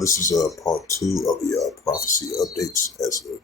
This is part two of the prophecy updates as of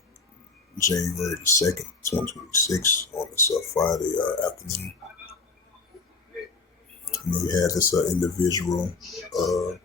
January the 2nd, 2026, on this Friday afternoon. And you had this individual, uh,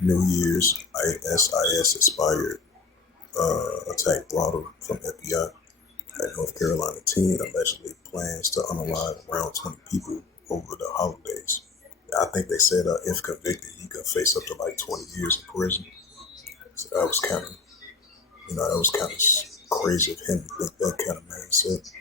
New Year's ISIS inspired attack throttle from FBI at North Carolina teen allegedly plans to unalive around 20 people over the holidays. I think they said if convicted, he could face up to like 20 years in prison. So that was kind of that was kind of crazy of him to think that kind of mindset.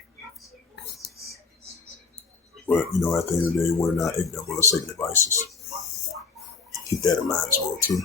But, at the end of the day, we're not ignorant of Satan devices. Keep that in mind as well, too.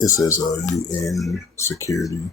It says UN Secretary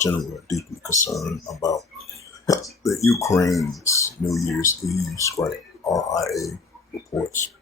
General deeply concerned about the Ukraine's New Year's Eve strike, RIA reports.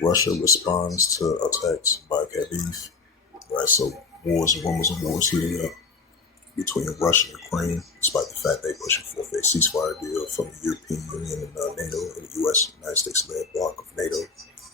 Russia responds to attacks by Kyiv. Right, so rumors of wars heating up between Russia and Ukraine, despite the fact they pushing for a ceasefire deal from the European Union and NATO and the U.S. United States-led bloc of NATO,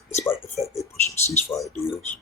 despite the fact they pushing ceasefire deals.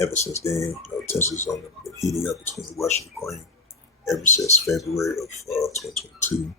Ever since then, tensions have been heating up between Russia and Ukraine ever since February of 2022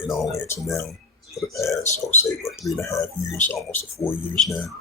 and all the way until now. For the past, I would say, 3.5 years, almost 4 years now,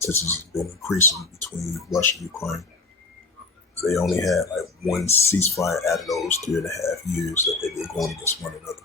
tensions have been increasing between Russia and Ukraine. They only had like one ceasefire out of those 3.5 years that they've been going against one another.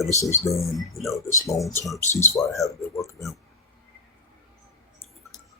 Ever since then, this long-term ceasefire haven't been working out.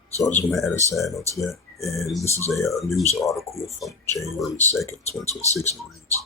So I just want to add a side note to that. And this is a news article from January 2nd, 2026, and reads,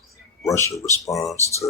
Russia responds to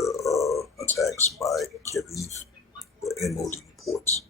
attacks by Kyiv, the MOD reports.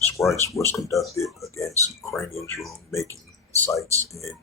Strikes was conducted against Ukrainian drone-making sites and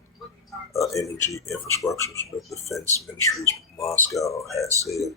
energy infrastructures. The defense ministries of Moscow has said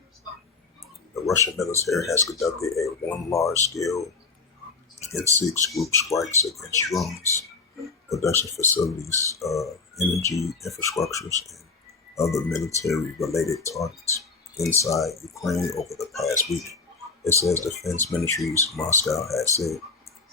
the Russian military has conducted one large-scale and 6 group strikes against drones, production facilities, energy infrastructures, and other military-related targets inside Ukraine over the past week. It says defense ministries Moscow has said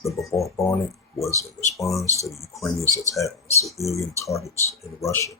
the bombardment was in response to the Ukrainians' attack on civilian targets in Russia.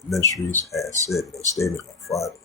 The ministries had said in a statement on Friday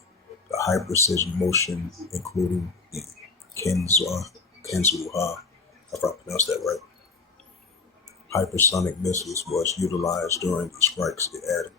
the high-precision motion, including the Kenzuha, if I pronounced that right, hypersonic missiles was utilized during the strikes. It added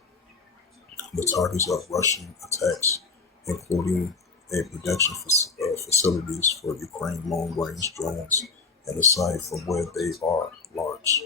the targets of Russian attacks, including a production facilities for Ukraine long-range drones and the site from where they are launched.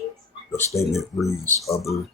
The statement reads, other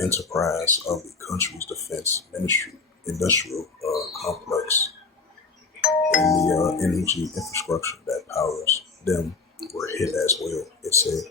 enterprise of the country's defense ministry, industrial complex, and the energy infrastructure that powers them were hit as well. It said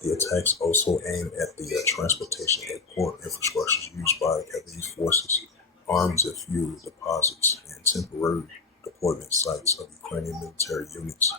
the attacks also aimed at the transportation and port infrastructures used by Kyiv forces, arms and fuel deposits, and temporary deployment sites of Ukrainian military units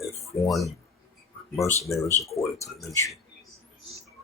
and foreign mercenaries, according to the ministry.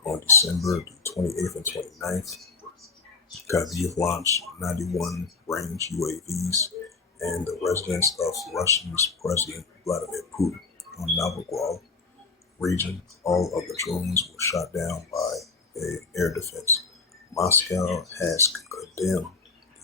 On December the 28th and 29th, Kyiv launched 91 range UAVs and the residence of Russia's President Vladimir Putin on Novgorod region. All of the drones were shot down by the air defense. Moscow has condemned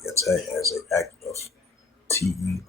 the attack as an act of terrorism,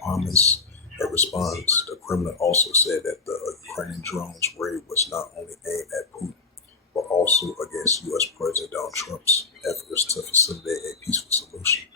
promise a response. The Kremlin also said that the Ukrainian drones raid was not only aimed at Putin, but also against U.S. President Donald Trump's efforts to facilitate a peaceful solution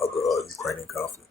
of the Ukrainian conflict.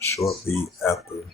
Shortly after,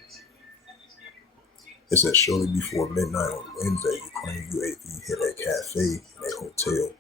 it said shortly before midnight on Wednesday, Ukrainian UAV hit a cafe and a hotel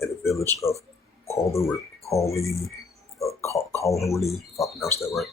in the village of Kalhorli, if I pronounced that right,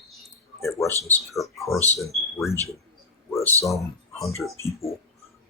in Russia's Kherson region, where some 100 people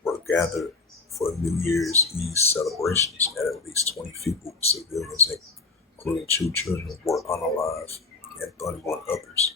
were gathered for New Year's Eve celebrations, and at least 20 people, civilians, including 2 children, were unalive, and 31 others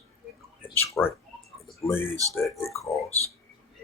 in the strike and the blaze that it caused.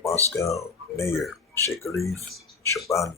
Moscow Mayor Shekariv Shabanian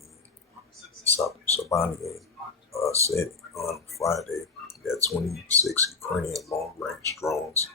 said on Friday that 26 Ukrainian long-range drones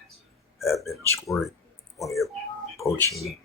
have been destroyed on the approaching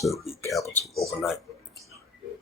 to the capital overnight.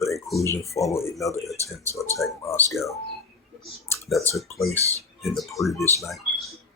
The inclusion followed another attempt to attack Moscow that took place in the previous night,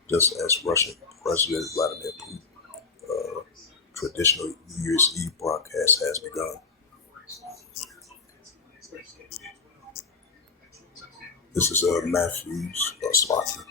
just as Russian President Vladimir Putin traditional New Year's Eve broadcast has begun. This is Matthew's Slovakia.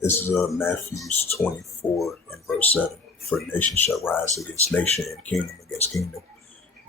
This is Matthew's 24 and verse 7. For nation shall rise against nation and kingdom against kingdom.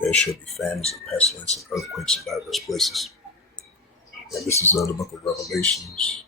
There shall be famines and pestilence and earthquakes in diverse places. And this is the book of Revelations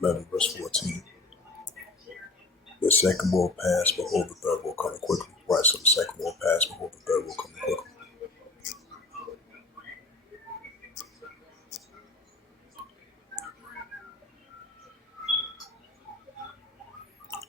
11 verse 14. The second will pass, behold, the third will come quickly. Right, so the second will pass, behold, the third will come quickly.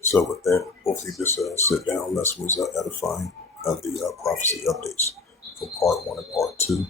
So with that, hopefully this sit-down lesson was edifying of the prophecy updates for part 1 and part 2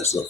as of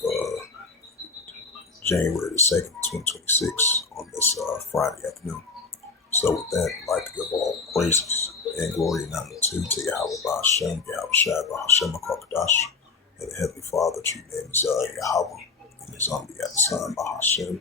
January the 2nd, 2026 on this Friday afternoon. So with that, I'd like to give all praises and glory and honor to Yahweh Ba'Hashem, Yahweh Shai Ba'Hashem HaKadosh, and the Heavenly Father, true name is Yahweh, and His only begotten Son, Ba'Hashem,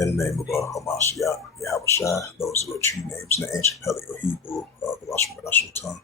in the name of Hamashiach, Yahweh Shai. Those are the true names in the ancient Paleo Hebrew, the Lashon tongue.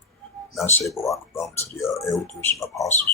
And I say Barak Abam to the elders and apostles